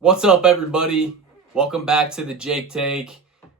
What's up, everybody? Welcome back to the Jake Take.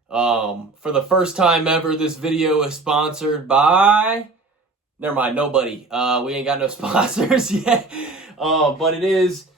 For the first time ever, this video is sponsored by... Never mind, nobody. We ain't got no sponsors yet. But it is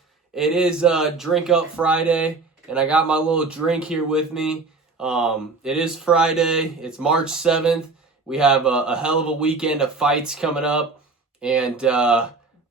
Drink Up Friday, and I got my little drink here with me. It is Friday. It's March 7th. We have a hell of a weekend of fights coming up, and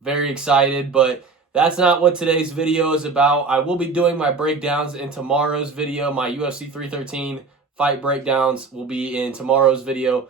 very excited, but that's not what today's video is about. I will be doing my breakdowns in tomorrow's video. My UFC 313 fight breakdowns will be in tomorrow's video.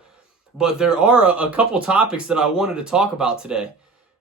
But there are a couple topics that I wanted to talk about today.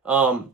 And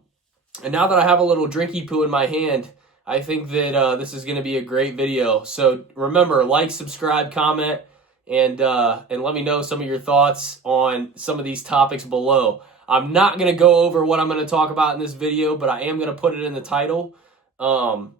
now that I have a little drinky poo in my hand, I think that this is going to be a great video. So remember, like, subscribe, comment, and let me know some of your thoughts on some of these topics below. I'm not going to go over what I'm going to talk about in this video, but I am going to put it in the title. But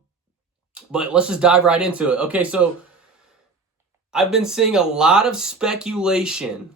let's just dive right into it. Okay, so I've been seeing a lot of speculation,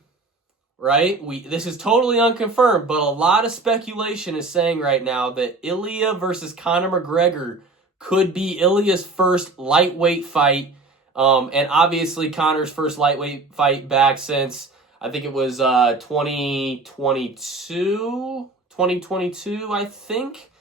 right? This is totally unconfirmed, but a lot of speculation is saying right now that Ilia versus Conor McGregor could be Ilia's first lightweight fight, and obviously Conor's first lightweight fight back since... I think it was 2022, I think.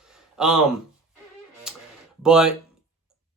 But,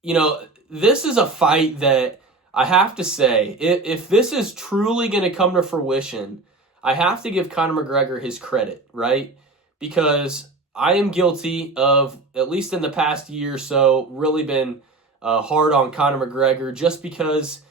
you know, this is a fight that I have to say, if this is truly going to come to fruition, I have to give Conor McGregor his credit, right? Because I am guilty of, at least in the past year or so, really been hard on Conor McGregor just because...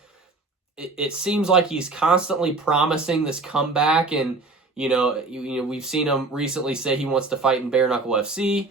It seems like he's constantly promising this comeback, and you know we've seen him recently say he wants to fight in bare knuckle FC.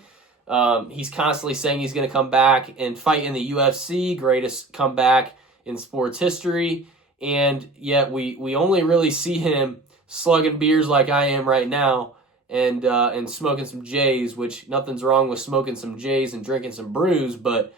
He's constantly saying he's going to come back and fight in the UFC, greatest comeback in sports history, and yet we only really see him slugging beers like I am right now, and smoking some J's, which nothing's wrong with smoking some J's and drinking some brews, but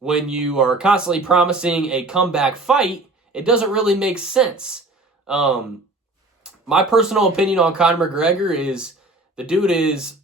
when you are constantly promising a comeback fight, it doesn't really make sense. My personal opinion on Conor McGregor is the dude is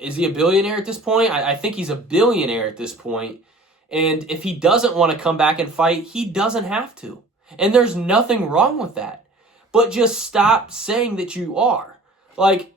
he a billionaire at this point? I think he's a billionaire at this point. And if he doesn't want to come back and fight, he doesn't have to. And there's nothing wrong with that. But just stop saying that you are. Like,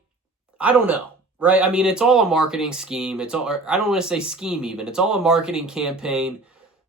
I don't know, right? I mean, it's all a marketing scheme. I don't want to say scheme even. It's all a marketing campaign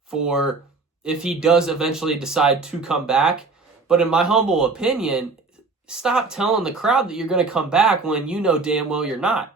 for... if he does eventually decide to come back. But in my humble opinion, stop telling the crowd that you're going to come back when you know damn well you're not.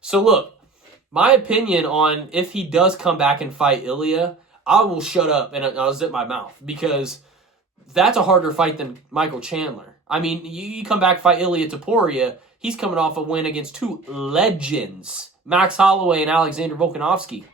So look, my opinion on if he does come back and fight Ilia, I will shut up and I'll zip my mouth, because that's a harder fight than Michael Chandler. I mean, you come back, fight Ilia Topuria, he's coming off a win against two legends, Max Holloway and Alexander Volkanovski.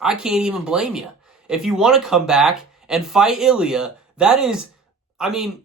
I can't even blame you. If you want to come back and fight Ilia, that is, I mean,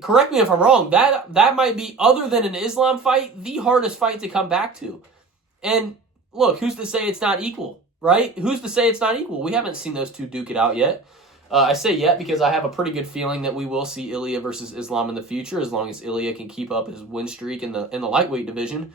correct me if I'm wrong, that might be, other than an Islam fight, the hardest fight to come back to. And look, who's to say it's not equal, right? Who's to say it's not equal? We haven't seen those two duke it out yet. I say yet because I have a pretty good feeling that we will see Ilia versus Islam in the future, as long as Ilia can keep up his win streak in the lightweight division.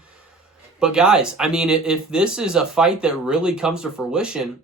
But guys, I mean, if this is a fight that really comes to fruition,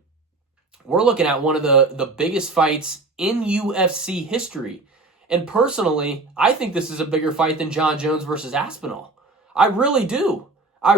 we're looking at one of the biggest fights in UFC history. And personally, I think this is a bigger fight than John Jones versus Aspinall. I really do. I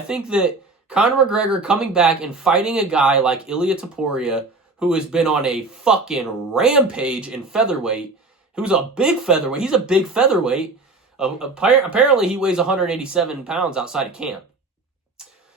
think that Conor McGregor coming back and fighting a guy like Ilia Topuria, who has been on a fucking rampage in featherweight, who's a big featherweight. He's a big featherweight. Apparently, he weighs 187 pounds outside of camp.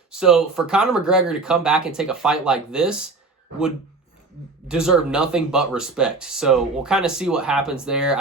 So for Conor McGregor to come back and take a fight like this would deserve nothing but respect. So we'll kind of see what happens there.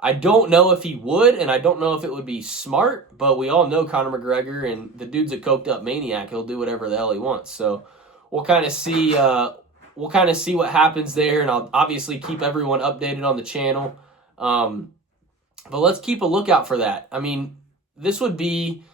I don't know if he would, and I don't know if it would be smart, but we all know Conor McGregor, and the dude's a coked up maniac. He'll do whatever the hell he wants. So we'll kind of see what happens there, and I'll obviously keep everyone updated on the channel. But let's keep a lookout for that. I mean, this would be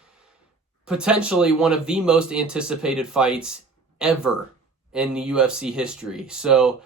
potentially one of the most anticipated fights ever in the UFC history. So,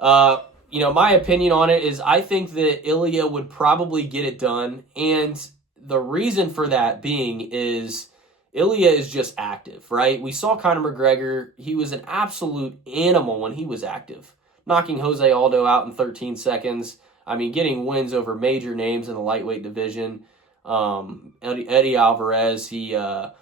my opinion on it is I think that Ilia would probably get it done. And the reason for that being is Ilia is just active, right? We saw Conor McGregor. He was an absolute animal when he was active, knocking Jose Aldo out in 13 seconds. I mean, getting wins over major names in the lightweight division. Eddie Alvarez, I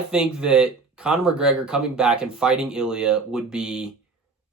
think that Conor McGregor coming back and fighting Ilia would be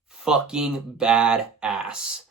fucking badass.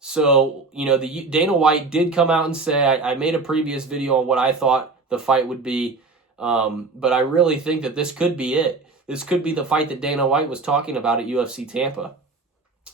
So, the Dana White did come out and say, I made a previous video on what I thought the fight would be, but I really think that this could be it. This could be the fight that Dana White was talking about at UFC Tampa.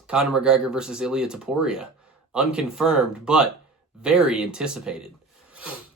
Conor McGregor versus Ilia Topuria. Unconfirmed, but very anticipated.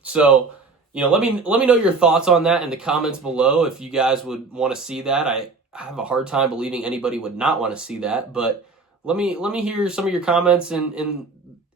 So, let me know your thoughts on that in the comments below if you guys would want to see that. I have a hard time believing anybody would not want to see that, but let me hear some of your comments in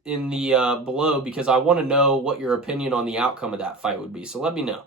the below, because I want to know what your opinion on the outcome of that fight would be. So let me know.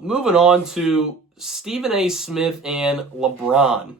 Moving on to Stephen A. Smith and LeBron.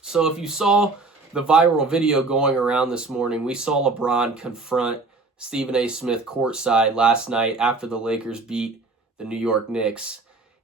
So if you saw the viral video going around this morning, we saw LeBron confront Stephen A. Smith courtside last night after the Lakers beat the New York Knicks.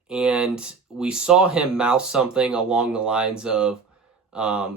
And we saw him mouth something along the lines of,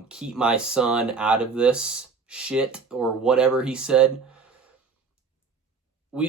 keep my son out of this shit, or whatever he said.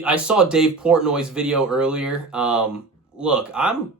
I saw Dave Portnoy's video earlier. Look, I'm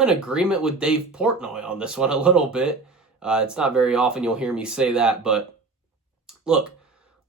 in agreement with Dave Portnoy on this one a little bit. It's not very often you'll hear me say that, but look,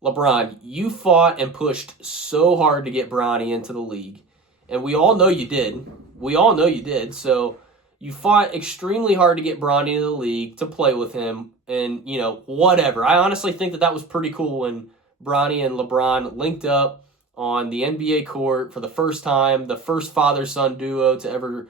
LeBron, you fought and pushed so hard to get Bronny into the league, and we all know you did. So you fought extremely hard to get Bronny into the league, to play with him, and, whatever. I honestly think that was pretty cool when Bronny and LeBron linked up on the NBA court for the first time, the first father-son duo to ever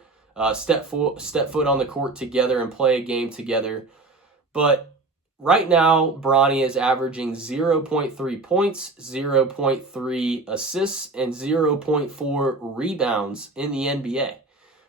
step foot on the court together and play a game together. But right now, Bronny is averaging 0.3 points, 0.3 assists, and 0.4 rebounds in the NBA.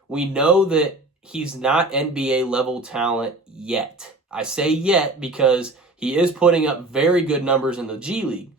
We know that he's not NBA level talent yet. I say yet because he is putting up very good numbers in the G League.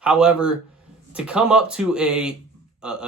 However, to come up to a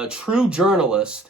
true journalist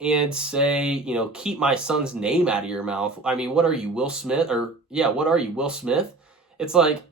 and say, keep my son's name out of your mouth. I mean, what are you, Will Smith? What are you, Will Smith? It's like,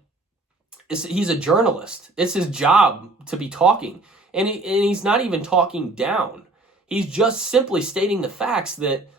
he's a journalist. It's his job to be talking. And he's not even talking down. He's just simply stating the facts that,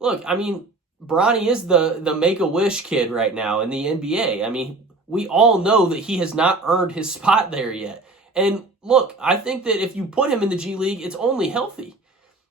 look, I mean, Bronny is the Make-A-Wish kid right now in the NBA. I mean, we all know that he has not earned his spot there yet. And look, I think that if you put him in the G League, it's only healthy.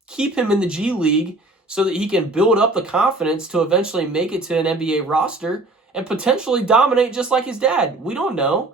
Keep him in the G League so that he can build up the confidence to eventually make it to an NBA roster and potentially dominate just like his dad. We don't know.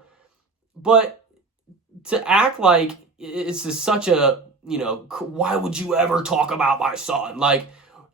But to act like it's just such a, why would you ever talk about my son? Like,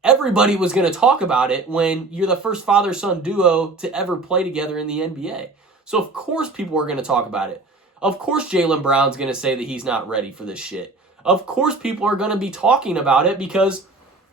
everybody was going to talk about it when you're the first father-son duo to ever play together in the NBA. So, of course, people are going to talk about it. Of course, Jaylen Brown's going to say that he's not ready for this shit. Of course, people are going to be talking about it because,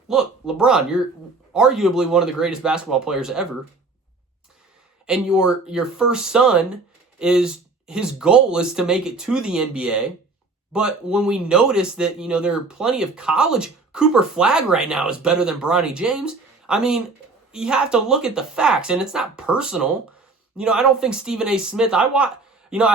look, LeBron, you're arguably one of the greatest basketball players ever. And your first son, his goal is to make it to the NBA. But when we notice that, there are plenty of college, Cooper Flagg right now is better than Bronny James. I mean, you have to look at the facts, and it's not personal. I don't think Stephen A. Smith, I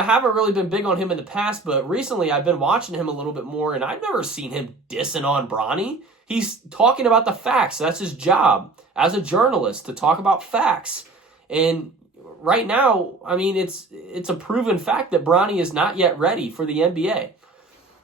haven't really been big on him in the past, but recently I've been watching him a little bit more, and I've never seen him dissing on Bronny. He's talking about the facts. That's his job as a journalist, to talk about facts. And right now, I mean, it's a proven fact that Bronny is not yet ready for the NBA.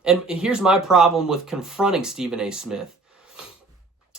And here's my problem with confronting Stephen A. Smith.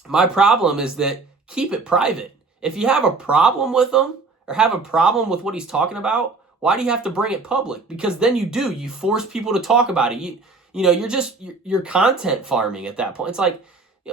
My problem is that keep it private. If you have a problem with him or have a problem with what he's talking about, why do you have to bring it public? Because then you force people to talk about it. You're content farming at that point. It's like,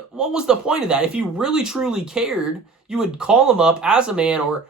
what was the point of that? If you really truly cared, you would call him up as a man, or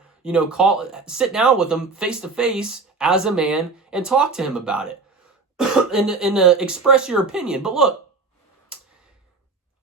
sit down with him face to face as a man and talk to him about it and express your opinion. But look,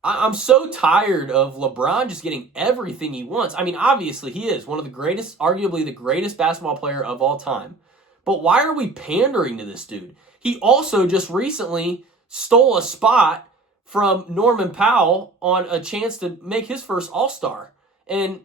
I'm so tired of LeBron just getting everything he wants. I mean, obviously he is one of the greatest, arguably the greatest basketball player of all time. But why are we pandering to this dude? He also just recently stole a spot from Norman Powell on a chance to make his first All-Star. And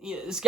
this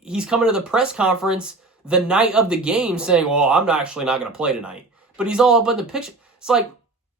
he's coming to the press conference the night of the game saying, well, I'm actually not going to play tonight. But he's all up in the picture. It's like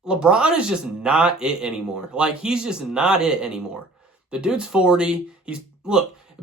LeBron is just not it anymore. Like, he's just not it anymore. The dude's 40.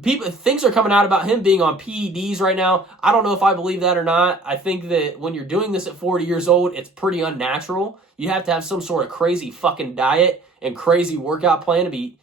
Things are coming out about him being on PEDs right now. I don't know if I believe that or not. I think that when you're doing this at 40 years old, it's pretty unnatural. You have to have some sort of crazy fucking diet and crazy workout plan to be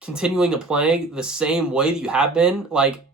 continuing to play the same way that you have been, like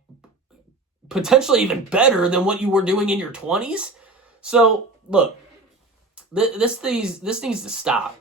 potentially even better than what you were doing in your 20s. So, look, this needs to stop.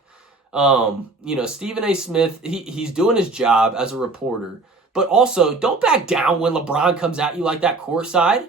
Stephen A. Smith, he's doing his job as a reporter. But also, don't back down when LeBron comes at you like that courtside.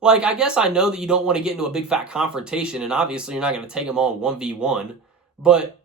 Like, I guess I know that you don't want to get into a big fat confrontation, and obviously you're not going to take him on 1v1. But,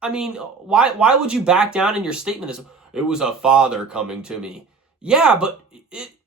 I mean, why would you back down in your statement? It was a father coming to me. Yeah, but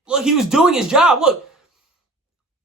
look, he was doing his job.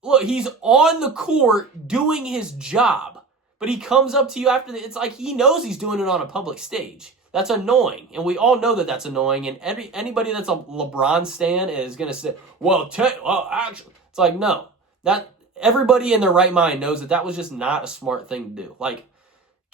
Look, he's on the court doing his job. But he comes up to you after it's like he knows he's doing it on a public stage. That's annoying, and we all know that that's annoying. And anybody that's a LeBron stan is gonna say, actually, it's like no. That everybody in their right mind knows that was just not a smart thing to do. Like,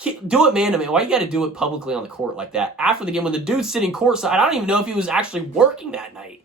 do it man to man. Why you got to do it publicly on the court like that after the game when the dude's sitting courtside? I don't even know if he was actually working that night.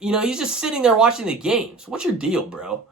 He's just sitting there watching the games. What's your deal, bro?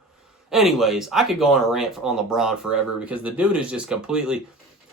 Anyways, I could go on a rant on LeBron forever because the dude is just completely.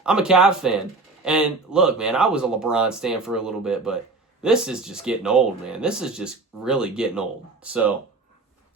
I'm a Cavs fan. And look, man, I was a LeBron stan for a little bit, but this is just getting old, man. This is just really getting old. So,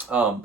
the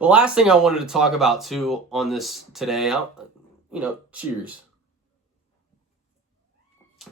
last thing I wanted to talk about, too, on this today, cheers.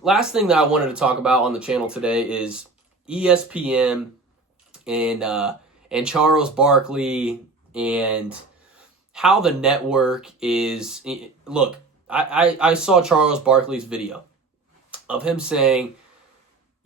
Last thing that I wanted to talk about on the channel today is ESPN and Charles Barkley and how the network is. Look, I saw Charles Barkley's video of him saying,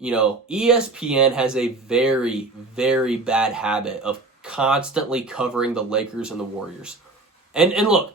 ESPN has a very, very bad habit of constantly covering the Lakers and the Warriors. And look,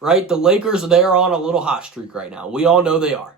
right, the Lakers, they are on a little hot streak right now. We all know they are.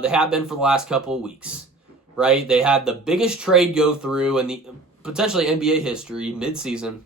They have been for the last couple of weeks, right? They had the biggest trade go through in the potentially NBA history midseason.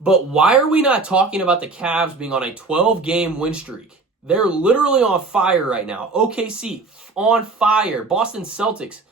But why are we not talking about the Cavs being on a 12-game win streak? They're literally on fire right now. OKC, on fire. Boston Celtics.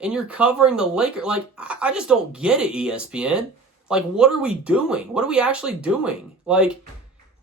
And you're covering the Lakers. Like, I just don't get it, ESPN. Like, what are we doing? What are we actually doing? Like,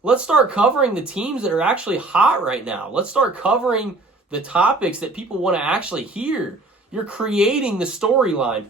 let's start covering the teams that are actually hot right now. Let's start covering the topics that people want to actually hear. You're creating the storyline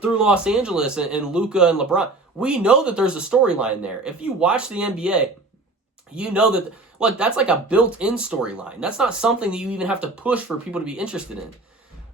through Los Angeles and Luka and LeBron. We know that there's a storyline there. If you watch the NBA, you know that that's like a built-in storyline. That's not something that you even have to push for people to be interested in.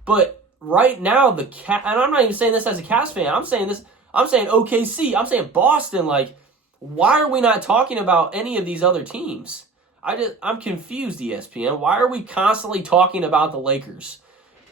But right now, and I'm not even saying this as a Cavs fan. I'm saying OKC. I'm saying Boston. Like, why are we not talking about any of these other teams? I'm confused, ESPN. Why are we constantly talking about the Lakers?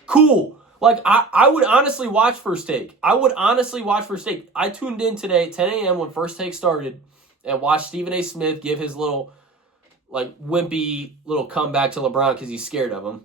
Cool. Like, I would honestly watch First Take. I tuned in today at 10 a.m. when First Take started and watched Stephen A. Smith give his little, wimpy little comeback to LeBron because he's scared of him.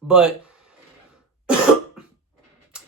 But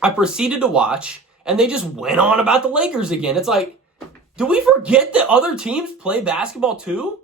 I proceeded to watch, and they just went on about the Lakers again. It's like, do we forget that other teams play basketball too?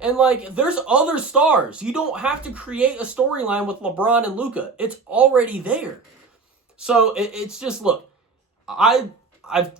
And, there's other stars. You don't have to create a storyline with LeBron and Luka. It's already there. So, it's just, look, I've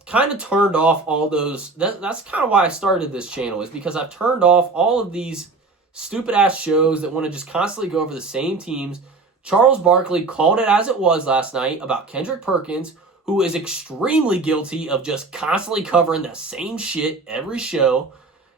kind of turned off all those. That's kind of why I started this channel, is because I've turned off all of these stupid-ass shows that want to just constantly go over the same teams. Charles Barkley called it as it was last night about Kendrick Perkins, who is extremely guilty of just constantly covering the same shit every show.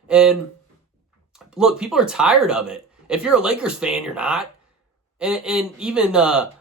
And look, people are tired of it. If you're a Lakers fan, you're not. And even I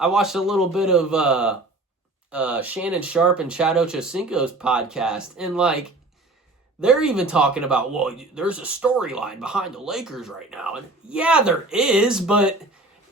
watched a little bit of Shannon Sharp and Chad Ochocinco's podcast, and they're even talking about, well, there's a storyline behind the Lakers right now. And yeah, there is, but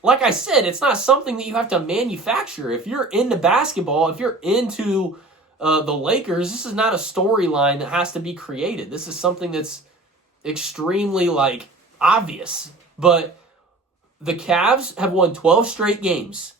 like I said, it's not something that you have to manufacture. If you're into basketball, if you're into the Lakers, this is not a storyline that has to be created. This is something that's extremely obvious. But The Cavs have won 12 straight games.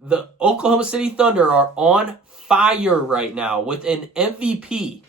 The Oklahoma City Thunder are on fire right now with an MVP.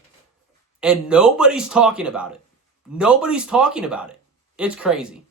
And nobody's talking about it. Nobody's talking about it. It's crazy.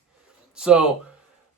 So,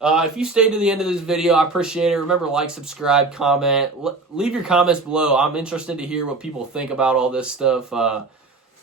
if you stayed to the end of this video, I appreciate it. Remember, like, subscribe, comment. Leave your comments below. I'm interested to hear what people think about all this stuff.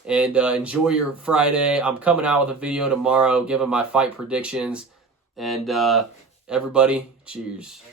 And enjoy your Friday. I'm coming out with a video tomorrow giving my fight predictions. And everybody, cheers.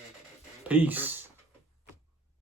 Peace.